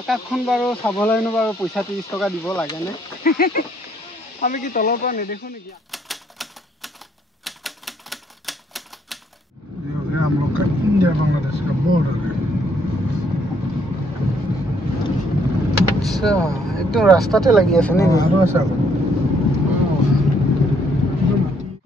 আকাশখন বাৰু চাবলৈনো বাৰু পইচা 30 টকা দিব লাগে নে আমি কি তলৰ পৰা নেদেখো নেকি हम लोग का इंडिया बांग्लादेश का बॉर्डर है अच्छा एकदम रास्ताते লাগি আছে নে আৰু আছে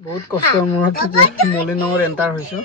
বহুত কষ্টৰ মূৰত মলিনগৰ এন্টাৰ হৈছো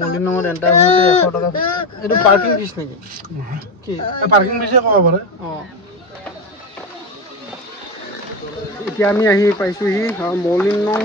মলিনগৰ এন্টাৰ হওঁতে 100 টকা এটো পাৰ্কিং ফিস নেকি কি পাৰ্কিং ফিসে কব পাৰে এতিয়া আমি আহি পাইছোহি মলিনগৰ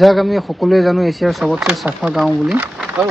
যাক আমি সকলোৱে জানো এছিয়াৰ সবতছে সাফা গাঁও বুলি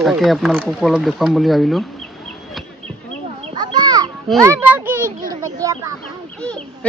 তাকে আপোনালোকক অলপ দেখাম বুলি ভাবিলো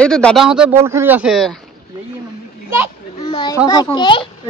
এইটো দাদাহঁতে বল খেলি আছে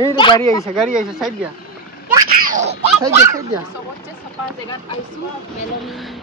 এইটো গাড়ী আহিছে সাইড দিয়া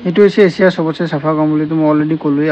এইটো হৈছে এছিয়াৰ সবতছে সাফা গাঁও বুলি মই অলৰেডি ক'লোৱেই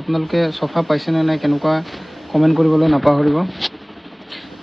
আপোনালোকে সফা পাইছে নে নাই কেনেকুৱা কমেন্ট কৰিবলৈ নাপাহৰিব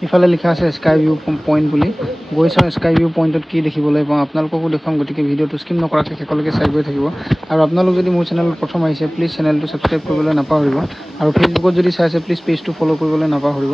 ইফালে লিখা আছে স্কাই ভিউ পইণ্ট বুলি গৈ চাওঁ স্কাই ভিউ পইণ্টত কি দেখিবলৈ পাওঁ আপোনালোককো দেখাম গতিকে ভিডিঅ'টো স্কিপ নকৰাকৈ শেষলৈকে চাই গৈ থাকিব আৰু আপোনালোক যদি মোৰ চেনেলত প্ৰথম আহিছে প্লিজ চেনেলটো ছাবস্ক্ৰাইব কৰিবলৈ নাপাহৰিব আৰু ফেচবুকত যদি চাই আছে প্লিজ পেজটো ফ'ল' কৰিবলৈ নাপাহৰিব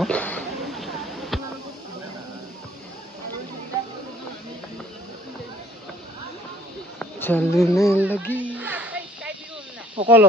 চলনে লাগি অকল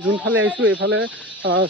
যোনফালে আহিছোঁ এইফালে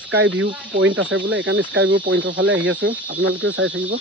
স্কাই ভিউ পইণ্ট আছে বোলে এইকাৰণে স্কাই ভিউ পইণ্টৰ ফালে আহি আছোঁ আপোনালোকেও চাই থাকিব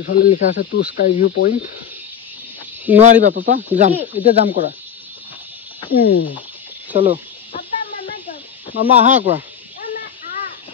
ইফালে লিখা আছে টু স্কাই ভিউ পইণ্ট নোৱাৰিবা পাপা যাম এতিয়া যাম কৰা চলো মামা আহা কোৱা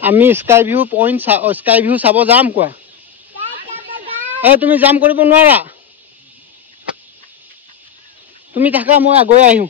আমি sky view point sky view চাব যাম কোৱা তুমি যাম কৰিব নোৱাৰা তুমি থাকা মই গৈ আহিম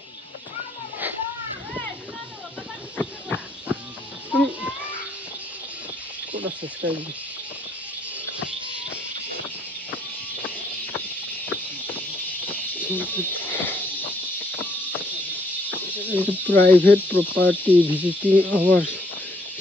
ক'ত আছে sky view private property visiting hours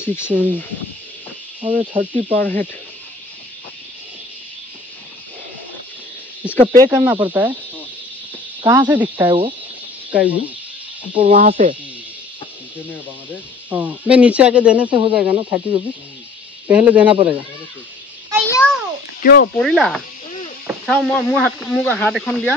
630 पर हेड इसका पे करना पड़ता है कहाँ से दिखता है वो स्काई व्यू ऊपर वहाँ से हाँ मैं नीचे आके देने से हो जाएगा ना 30 रुपीज पहले देना पड़ेगा क्यों परिला चाओ मुझे हाथ एखन दिया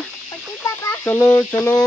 चलो चलो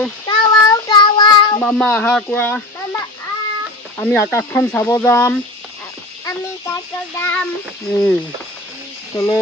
मामा आहा कोआ आमी आकाशखन चाब जाम चलो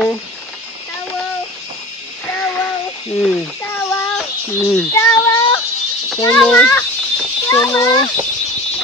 चलो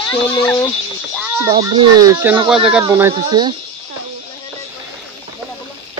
चलो बाबरे केनेকুৱা জায়গাত বনাই থৈছে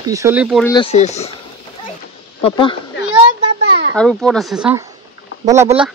পিছলি পৰিলে শেষ পাপা আৰু ওপৰত আছে চাও बोला बोला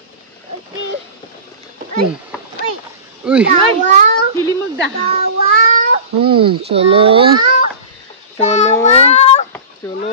चलो चलो चलो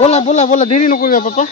बोला बोला बोला देरी नकरिबा पापा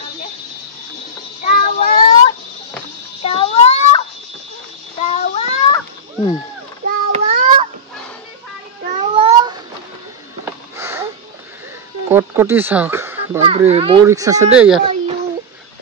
कटकटी चाওক बाबरे बहु रिक्स আছে দে ইয়াত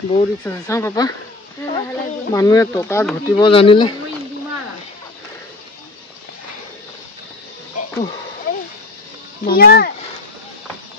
বহু ৰিক্স আছে চাওঁ পাপা মানুহে টকা ঘটিব জানিলে মানুহে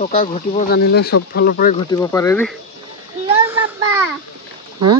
টকা ঘটিব জানিলে সব ফালৰ পৰা ঘটিব পাৰে ৰে হা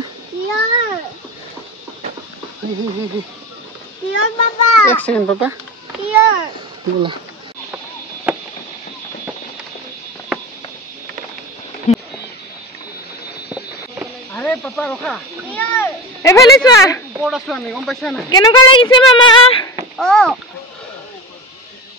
एक सेकंड पापा बोला अरे पापा रखा एफाले चुआ ऊपर आছো আমি গম পাইছা না কেনেকুৱা লাগিছে মামা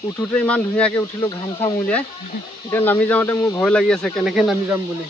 উঠোতে ইমান ধুনিয়াকে উঠিলো ঘাম চাম উলিয়াই এতিয়া নামি যাওঁতে মোৰ ভয় লাগি আছে কেনেকে নামি যাম বুলি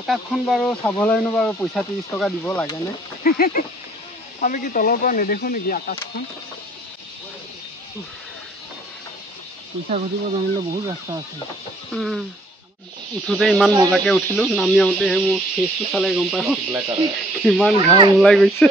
আকাশখন বাৰু চাবলৈনো বাৰু পইচা 30 টকা দিব লাগে নে আমি কি তলৰ পৰা নেদেখো নেকি আকাশখন পইচা ঘটিব জানিলে বহুত ৰাস্তা আছে উঠোতে ইমান মজাকে উঠিলো নামি আহোতে মোৰ ফেচটো চালে গম পাই কিমান ঘাম ওলাই গৈছে